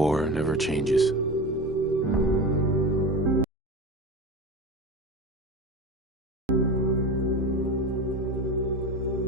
War never changes.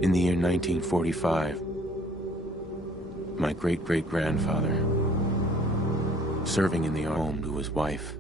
In the year 1945, my great-great-grandfather, serving in the army, home to his wife.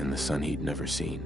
And the son he'd never seen.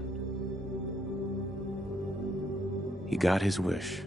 He got his wish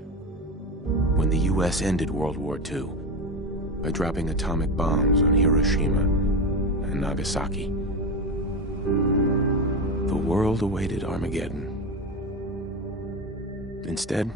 when the US ended World War II by dropping atomic bombs on Hiroshima and Nagasaki. The world awaited Armageddon. Instead,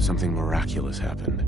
something miraculous happened.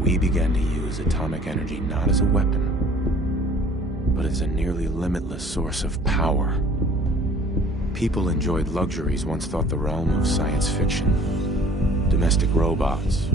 We began to use atomic energy not as a weapon, but as a nearly limitless source of power. People enjoyed luxuries once thought the realm of science fiction. Domestic robots,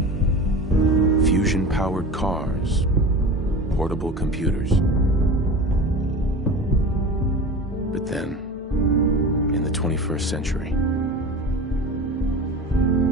fusion-powered cars, portable computers. But then, in the 21st century,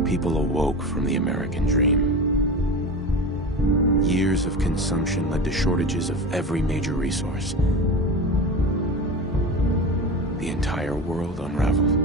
people awoke from the American dream. Years of consumption led to shortages of every major resource. The entire world unraveled.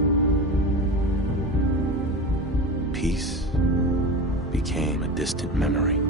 Peace became a distant memory.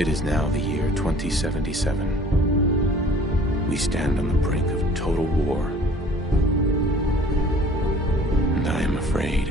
It is now the year 2077. We stand on the brink of total war. And I am afraid.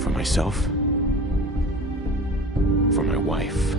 For myself, for my wife,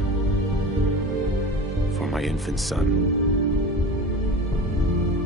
for my infant son.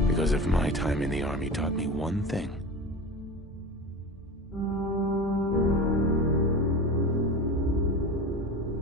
Because if my time in the army taught me one thing,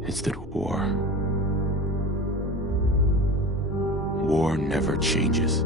it's that war never changes.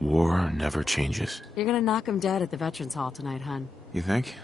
War never changes. You're gonna knock him dead at the Veterans Hall tonight, hun. You think?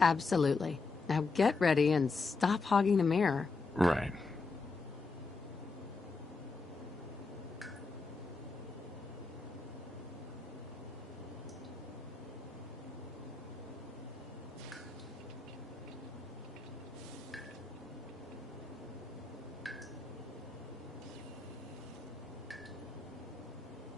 Absolutely. Now get ready and stop hogging the mirror. Right.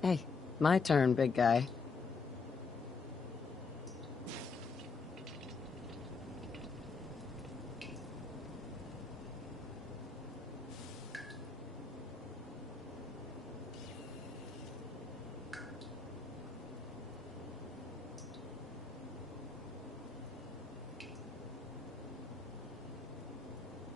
Hey, my turn, big guy.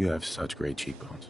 You have such great cheekbones.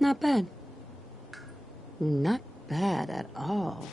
Not bad. Not bad at all.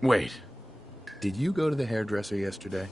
Wait. Did you go to the hairdresser yesterday?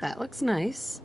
That looks nice.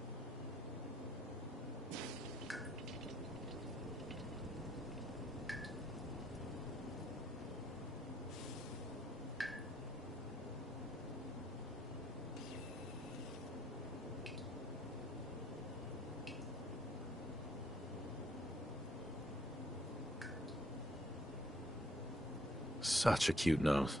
Such a cute nose.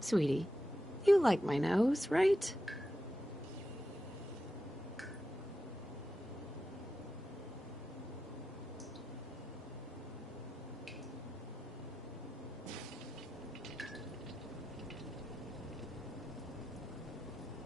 Sweetie, you like my nose, right?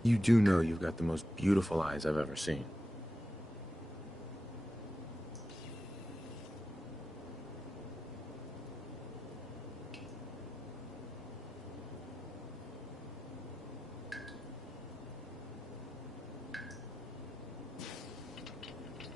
You do know you've got the most beautiful eyes I've ever seen.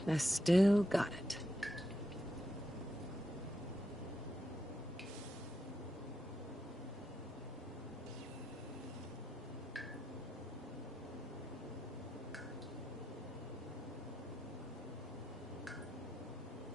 I still got it.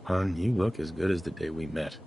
Hon, you look as good as the day we met.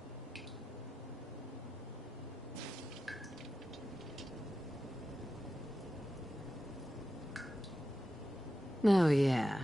Oh, yeah.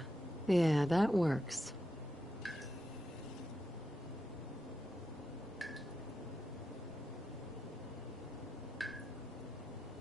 Yeah, that works.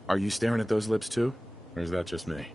Are you staring at those lips too? Or is that just me?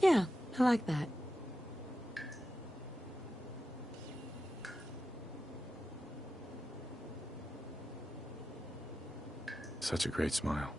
Yeah, I like that. Such a great smile.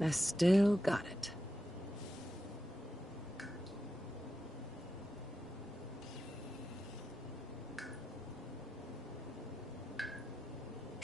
I still got it.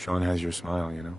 Sean has your smile, you know?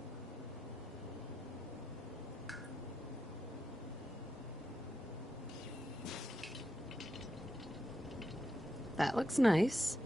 That looks nice.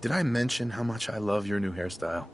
Did I mention how much I love your new hairstyle?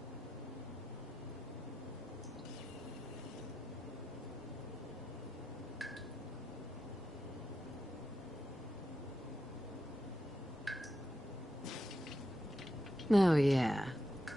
Oh, yeah.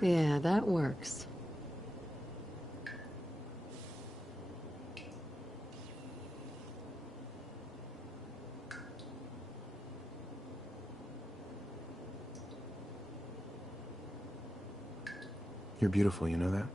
Yeah, that works. You're beautiful, you know that?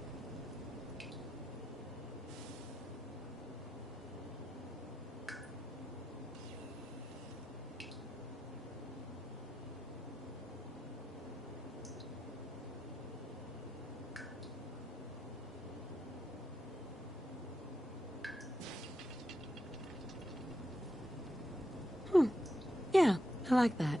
Yeah, I like that.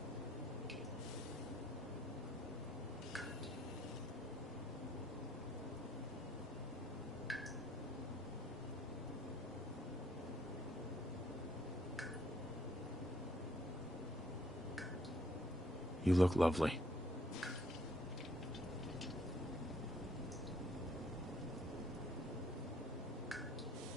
You look lovely.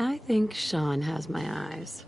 I think Sean has my eyes.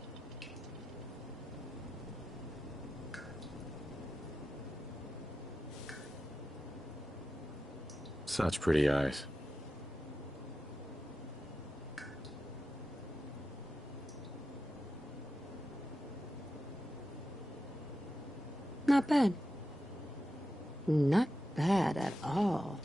Such pretty eyes. Not bad. Not bad at all.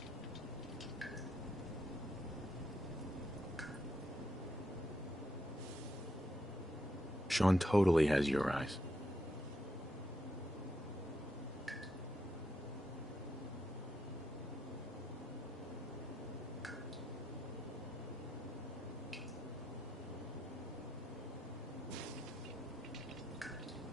Sean totally has your eyes.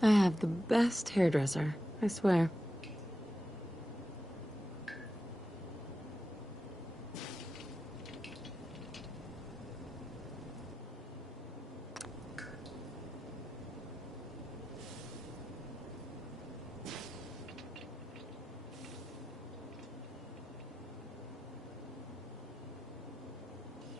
I have the best hairdresser, I swear.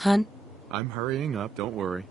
Hun? I'm hurrying up, don't worry.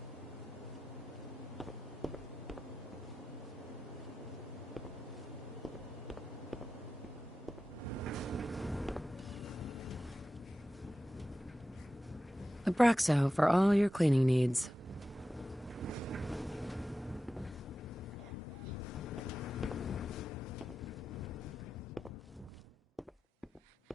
Abraxo for all your cleaning needs.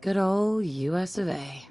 Good old US of A.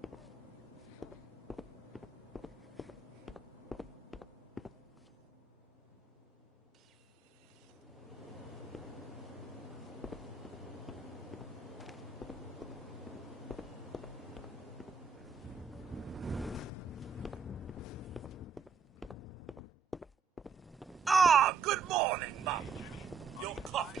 coffee.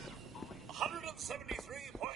173.5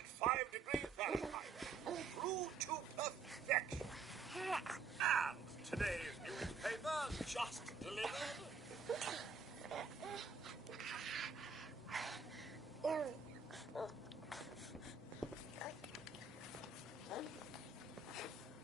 degrees Fahrenheit. Brewed to perfection. And today's newspaper just delivered.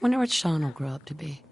Wonder what Sean will grow up to be.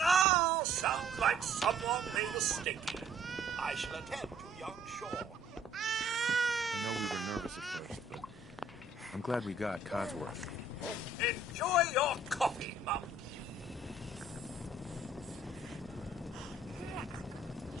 Oh, sounds like someone made a statement. I shall attend to young Shaw. I know we were nervous at first, but I'm glad we got Codsworth. Enjoy your coffee, Mum.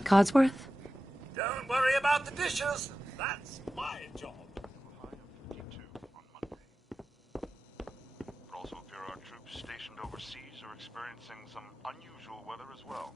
Codsworth? Don't worry about the dishes. That's my job. But also appear our troops stationed overseas are experiencing some unusual weather as well.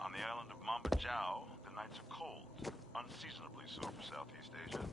On the island of Mamba Jau, the nights are cold, unseasonably so for Southeast Asia.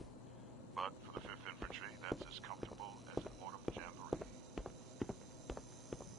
But for the 5th Infantry, that's as comfortable as an autumn jamboree.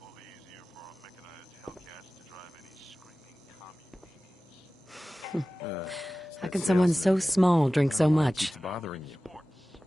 All the easier for our mechanized Hellcats to drive any screaming commie meanies. How can someone so small drink so much? Keeps bothering you. Sports.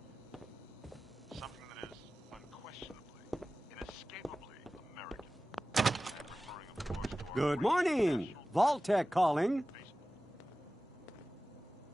Something that is unquestionably, inescapably American. Referring, of course, to our Good morning. Vault-Tec calling.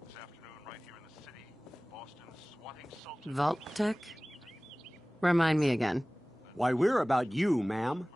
This afternoon, right here in the city, Boston's swatting Sultan. Vault-Tec? Remind me again. Why, we're about you, ma'am,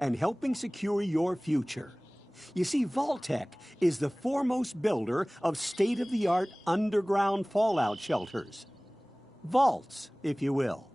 and helping secure your future. You see, Vault-Tec is the foremost builder of state-of-the-art underground fallout shelters. Vaults, if you will.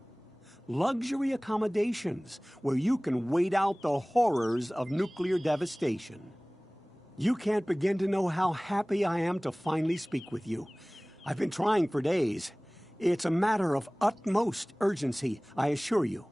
Luxury accommodations where you can wait out the horrors of nuclear devastation. You can't begin to know how happy I am to finally speak with you. I've been trying for days. It's a matter of utmost urgency, I assure you.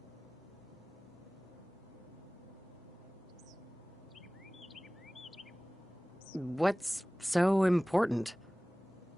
What's so important?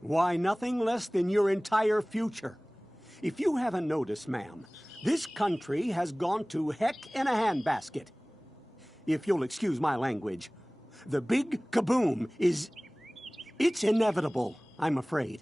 Why, nothing less than your entire future. If you haven't noticed, ma'am, this country has gone to heck in a handbasket. If you'll excuse my language, the big kaboom is... it's inevitable, I'm afraid.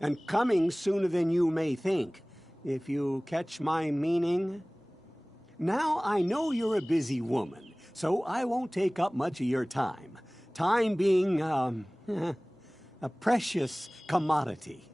And coming sooner than you may think, if you catch my meaning. Now, I know you're a busy woman, so I won't take up much of your time. Time being, a precious commodity.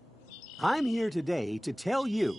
I'm here today to tell you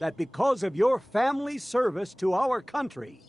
that because of your family's service to our country,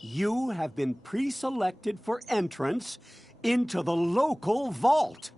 you have been pre-selected for entrance into the local vault.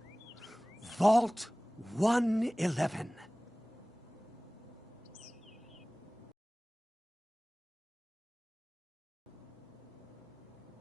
Vault 111.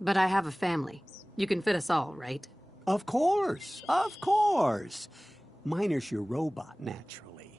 But I have a family. You can fit us all, right? Of course, of course. Minus your robot, naturally.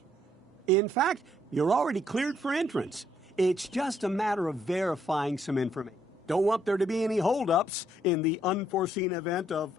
In fact, you're already cleared for entrance. It's just a matter of verifying some information. Don't want there to be any holdups in the unforeseen event of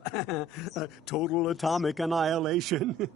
total atomic annihilation.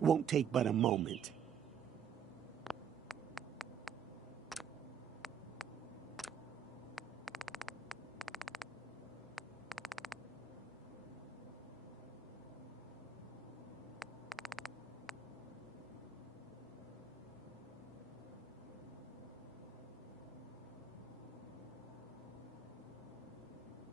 Won't take but a moment.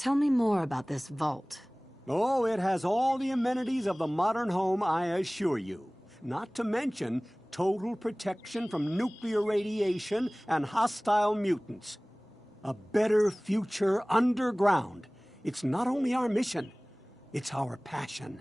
Tell me more about this vault. Oh, it has all the amenities of the modern home, I assure you. Not to mention total protection from nuclear radiation and hostile mutants. A better future underground. It's not only our mission, it's our passion.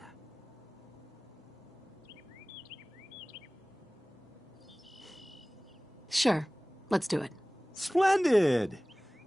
Sure. Let's do it. Splendid!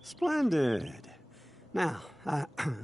Splendid. Now,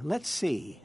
let's see.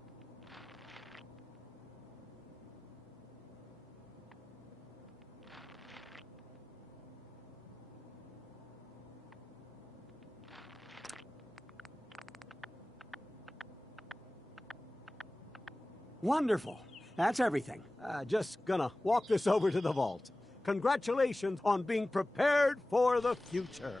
Wonderful. That's everything. Just gonna walk this over to the vault. Congratulations on being prepared for the future.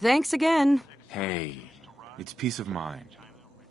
Thanks again. Hey, it's peace of mind.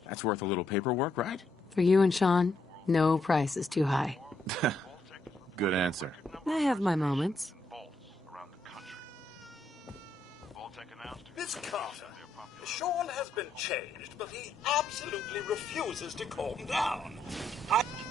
That's worth a little paperwork, right? For you and Sean, no price is too high. Good answer. I have my moments. Miss Carter, Sean has been changed, but he absolutely refuses to calm down.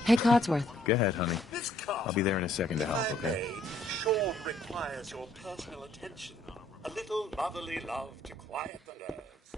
Hey, Codsworth. Go ahead, honey. Miss Carter, I'll be there in a second to help, okay? Sean requires your personal attention. A little motherly love to quiet the nerves.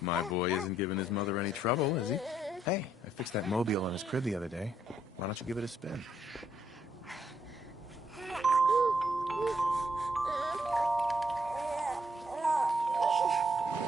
My boy isn't giving his mother any trouble, is he? Hey, I fixed that mobile on his crib the other day. Why don't you give it a spin?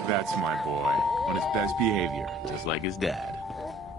That's my boy, on his best behavior, just like his dad.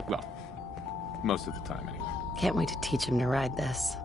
Well, most of the time, anyway. Can't wait to teach him to ride this.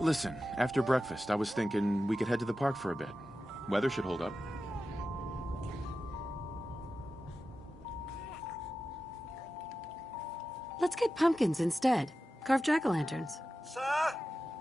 Listen, after breakfast, I was thinking we could head to the park for a bit. Weather should hold up. Let's get pumpkins instead. Carve jack-o'-lanterns. Sir,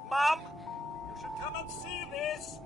Mum, you should come and see this.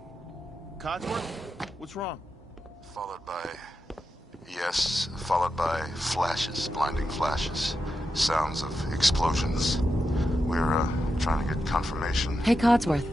Codsworth, what's wrong? Followed by flashes, blinding flashes. Sounds of explosions. We're, trying to get confirmation. Hey, Codsworth.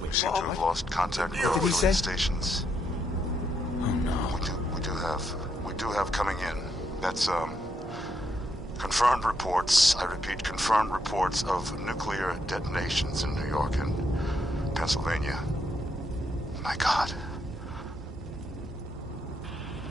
We seem to have lost contact with our affiliate stations. Oh, no. We do have coming in. That's, confirmed reports, I repeat, confirmed reports of nuclear detonations in New York and Pennsylvania. My God.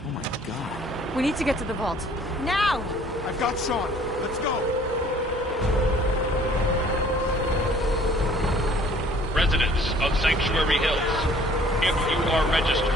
Oh, my God. We need to get to the vault. Now! I've got Sean. Let's go. Residents of Sanctuary Hills, if you are registered,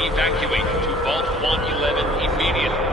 evacuate to Vault 111 immediately.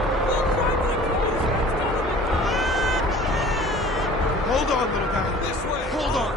Hold on, little guy. This way. Hold on.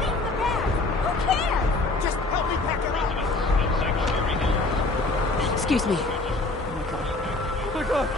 Leave the bag! Who cares? Just help me pack it up! Residents of Sanctuary Hills. Excuse me. Oh, my God.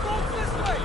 Folks, this way!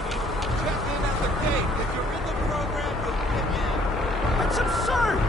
Check in at the gate. If you're in the program, you'll get in. That's absurd!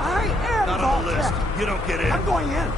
I am Not on the list. you don't get in. I'm going in.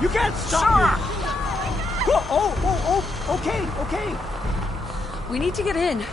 You can't stop me. Okay. We need to get in.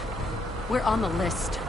We're on the list.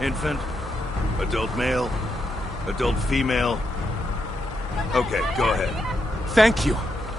Infant, adult male, adult female. Okay, go ahead. Thank you.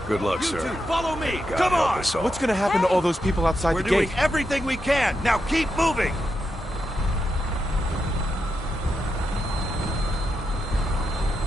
Good luck, sir. You two, follow me. God Come help on. us all. What's gonna happen to all those people outside We're the doing gate? everything we can. Now keep moving.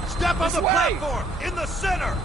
Step on the platform in the center.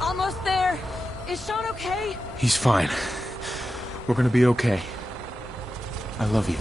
Almost there. Is Sean okay? He's fine. We're gonna be okay. I love you.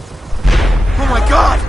Oh my God!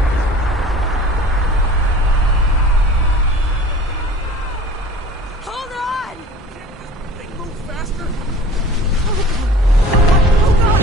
Hold on! They move faster. Oh, God!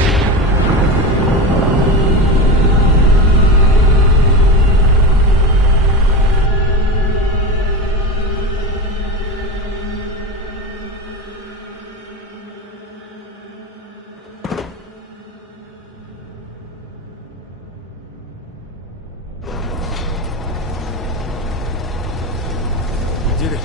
We did it.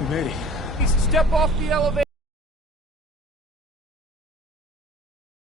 We made it. Step off the elevator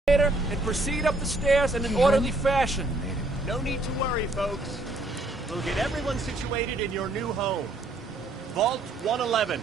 and proceed up the stairs in an orderly fashion. No need to worry, folks. We'll get everyone situated in your new home. Vault 111.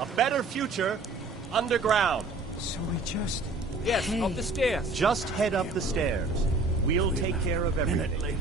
A better future underground. So we just... Yes, Hey. up the stairs. Just head up the stairs. We'll take care of everything.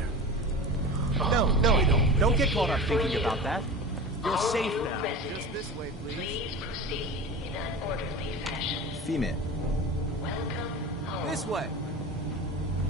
No, don't get caught up thinking about that. You're safe now. Just this way, please. Please proceed in an orderly fashion. Female. Welcome home. This way.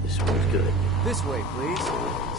This one's good. This way, please.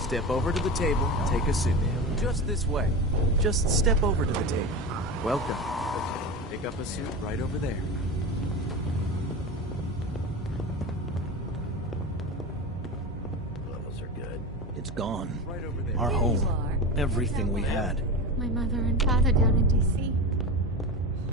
Step over to the table, take a suit. Just this way. Just step over to the table. Welcome. Pick up a suit right over there. Levels are good. It's gone. Right over there. Our home. Everything we had. My mother and father down in D.C.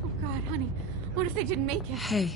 Oh, God, honey. What if they didn't make it? Hey.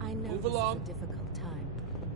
I know Move this along. is a difficult time,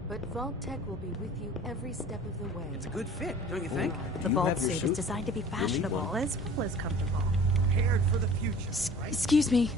but Vault Tech will be with you every step of the way. It's a good fit, don't you think? The Vault suit is designed to be fashionable as well as comfortable. Prepared for the future. Excuse me.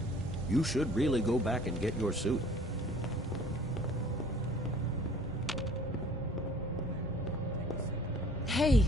You should really go back and get your suit. Hey.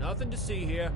Nothing to see here.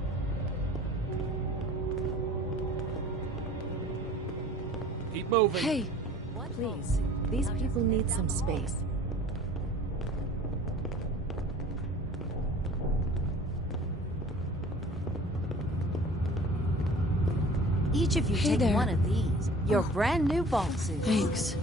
Keep moving. Hey. Please, these people need some space. Each of you Hey take there. one of these. Your brand new Vault suit. Thanks.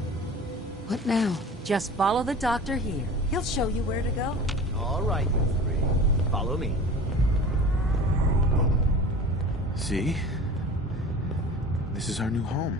What now? Just follow the doctor here. He'll show you where to go. All right, you three. Follow me. See? This is our new home.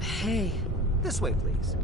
Hey. This way, please.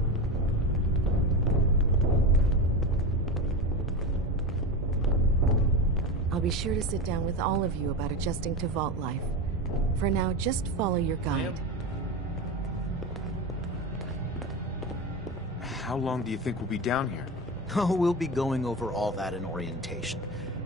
I'll be sure to sit down with all of you about adjusting to Vault life. For now, just follow your guide. How long do you think we'll be down here? Oh, we'll be going over all that in orientation.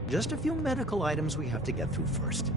Just a few medical items we have to get through first.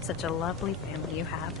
Such a lovely family you have.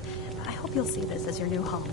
I hope you'll see this as your new home.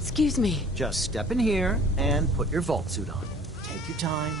Excuse me. Just step in here and put your Vault suit on. Take your time.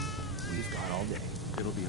We've got all day. It'll be a...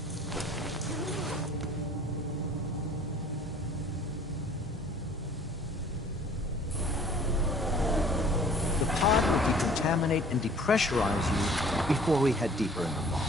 The pod will decontaminate and depressurize you before we head deeper in the vault.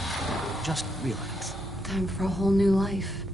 Just relax. Time for a whole new life.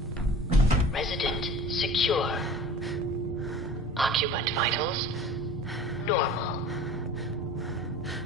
Resident secure. Occupant vitals normal.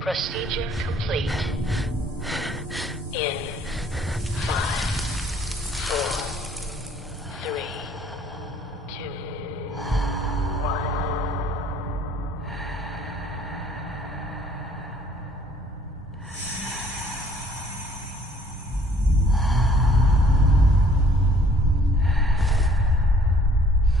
Procedure complete. In 5, 4, 3, 2, 1.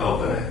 Open it.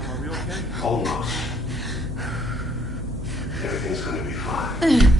Are we okay? Almost. Everything's gonna be fine.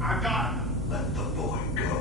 I got it. Let the boy go.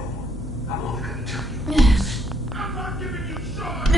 I'm only gonna tell you once. I'm not giving you shot.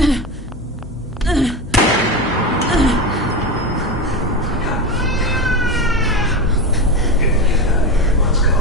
Let's go.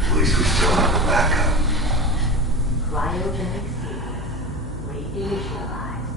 At least we still have the backup. Cryogenic seed reinitialized.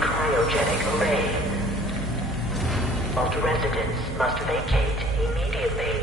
Cryogenic array. Most residents must vacate immediately.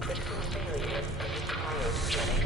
Critical failure of cryogenic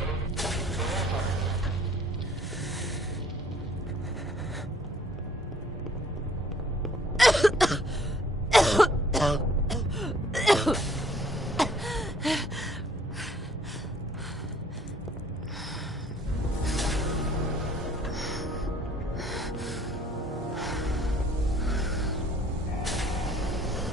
forever.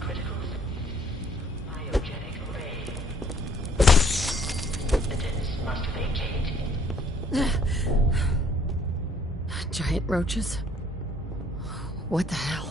Critical cryogenic array. Residents must vacate. Giant roaches? What the hell?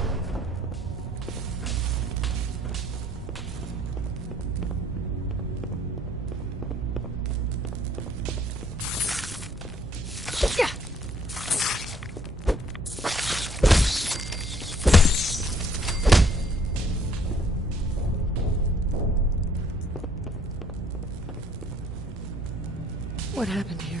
What happened here?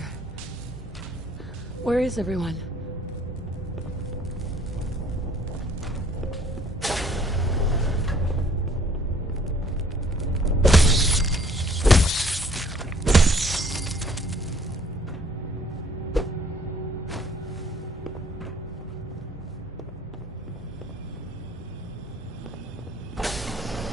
Where is everyone?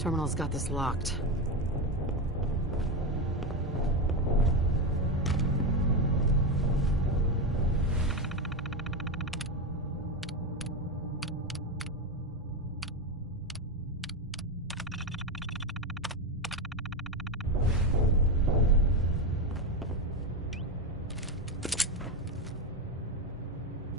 Terminal's got this locked.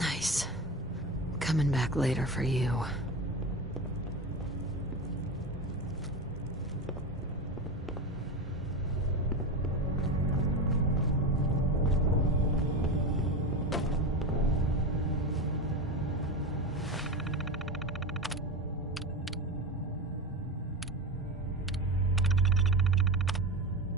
Nice. Coming back later for you.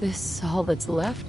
this all that's left?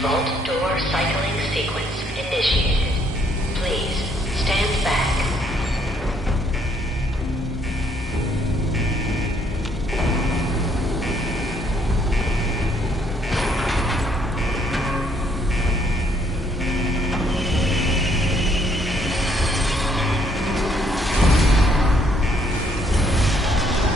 Vault door cycling sequence initiated. Please stand back.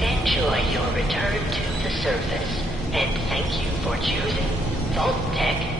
Enjoy your return to the surface, and thank you for choosing Vault Tech